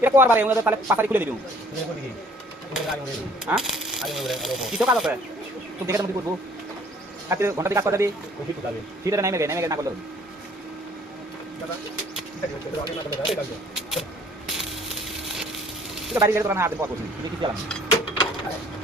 এটা কোয়ার বারে ওদের তাহলে পাতারি খুলে দিবি হ্যাঁ কিছু কাজ আছে তুই দেখে তুমি করবো রাত্রে ঘন্টা দিয়ে কাজ করে দিবি ফিরে নেমে গে না করলে তুই বাড়ি গেলে তোরা না হাতে পথ করছিস তুই কি চালান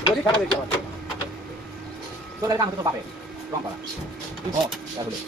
যদি খারাপ হয়ে যাবে তোদের কাম তো পাবে রং করা ও তাহলে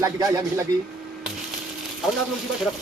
lagi gaya mihin lagi awal na belum kita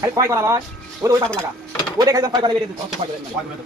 খালি কয় করা ভাই ওই পাথর লাগা ওই দেখে একদম কয় করা বেরিয়ে দিতে কয় করে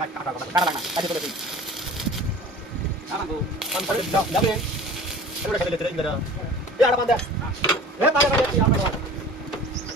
কাটা লাগা কাজে চলে দিই না না গো kan pada jabe ada udah kali terus enggak ya ada panda pada ya apa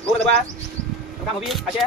gua debat kamu bi aja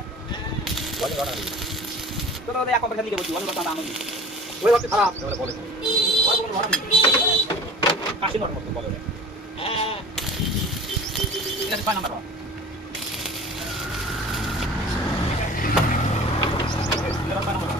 wajib orang ini তো তো এক কম্পিউটার লিখে বলছি অন্য কথা আমি ওই waktu খারাপ বলে বলে ওর কোনো ধরন নেই কাশি নর মত বলে এটা পাঁচ number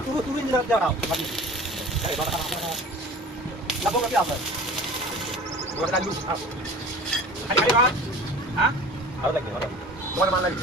turu ini dah jauh mati dari bawah tanah lapor tapi apa gua kena dulu hari kan hah ada lagi ada gua mana lagi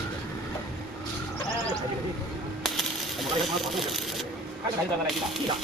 kan dari dalam lagi tidak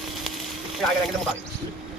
ya agak kita muka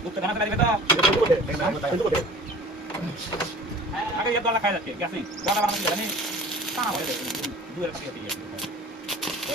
bukan karena tadi betul tentu deh আগে ये वाला खाया जाते क्या नहीं वाला वाला नहीं जाने कहां हो रहे दूर का पीती है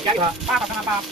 क्या क्या पाप करना पाप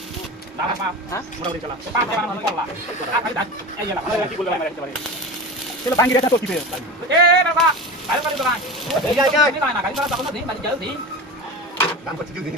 दादा पाप हां मुड़ा उड़ी चला पाप जवान मन कोला आ खाली दाग ए ये ला की बोल रहा है मेरे चलो भांगी रहता तो की पे ए बाबा भाई का दुकान ya ya नहीं लाना गाड़ी वाला तो नहीं मत जल्दी काम को चुकी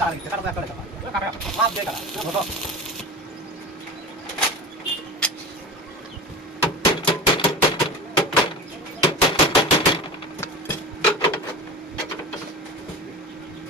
सारी kita tak ada maaf deh kalau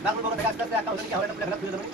Nang lu baga tegas kau udah kau udah dulu teman.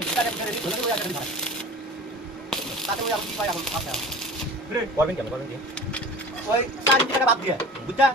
Kita ada dari dulu ya dari mana. Tapi yang kita yang apa ya? করবেন কেন করবেন কি ওই চার ইঞ্চি টাকা বাদ দিয়ে বুঝছা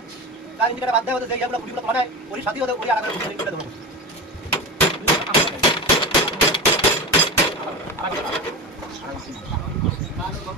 4 ইঞ্চি টাকা বাদ দেওয়া হতো যে আমরা কুড়িগুলো মানে ওই সাথী হতো ওই আলাদা করে লিখে দেবো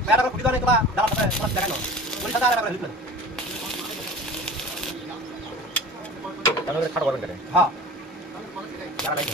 মেয়েরা কুড়ি দানে তোমার দাঁড়া সাথে তোমার দেখানো ওই সাথে আলাদা করে লিখে দেবো তাহলে খাড়া করবেন কেন হ্যাঁ যারা লাগে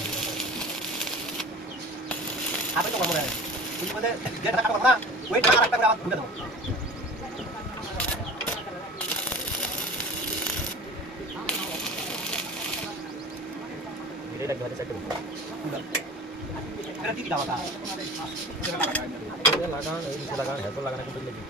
আপনি তো মনে হয় তুমি বলে যে টাকা করব না ওই টাকা রাখতে করে আবার ঢুকে দেবো এটা দেখতে সেট করুন এটা কি দাও তা এটা লাগান এই নিচে লাগান হেডফোন লাগানো কিন্তু লাগি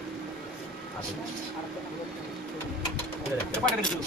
আছে এটা দেখতে পারে কিন্তু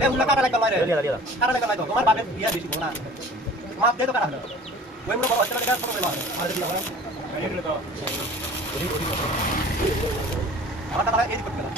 ले उला काटा लगा रे लिया लिया काटा लगा तो तुम्हारे बाप दिया बेसी बोला माफ दे तो काटा वही मोर बड़ अच्छा लगा सब ले मार मार दिया बोला ये ले तो और काटा ये दिक्कत करा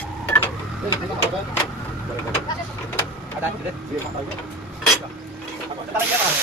ada deh apa काटा क्या मार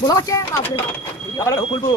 बोला बच्चे आप ले apa dah kulbu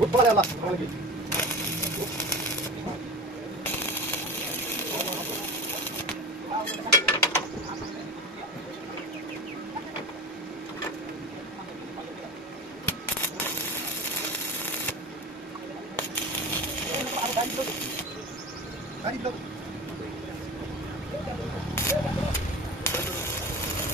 boleh Allah lagi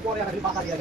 boleh ada di pasar dia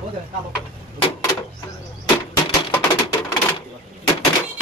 boleh kalau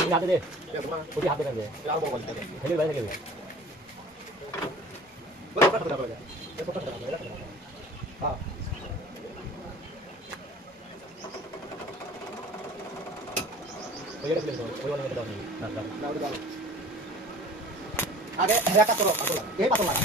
ini hati deh putih hati kan deh ini banyak lagi boleh apa berapa ya ah oh ya boleh tuh oh yang kita tahu nah udah আগে একটা করো এই পাথর লাগা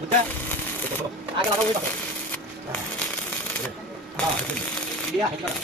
বুঝছো আগে লাগাও ওই পাথর হ্যাঁ দিয়া হেড করা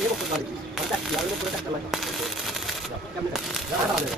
ये वो कर वाली और तक यार वो पूरा तक चला क्या मिला ज्यादा वाले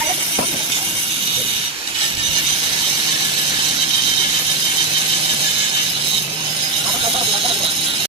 Ayo,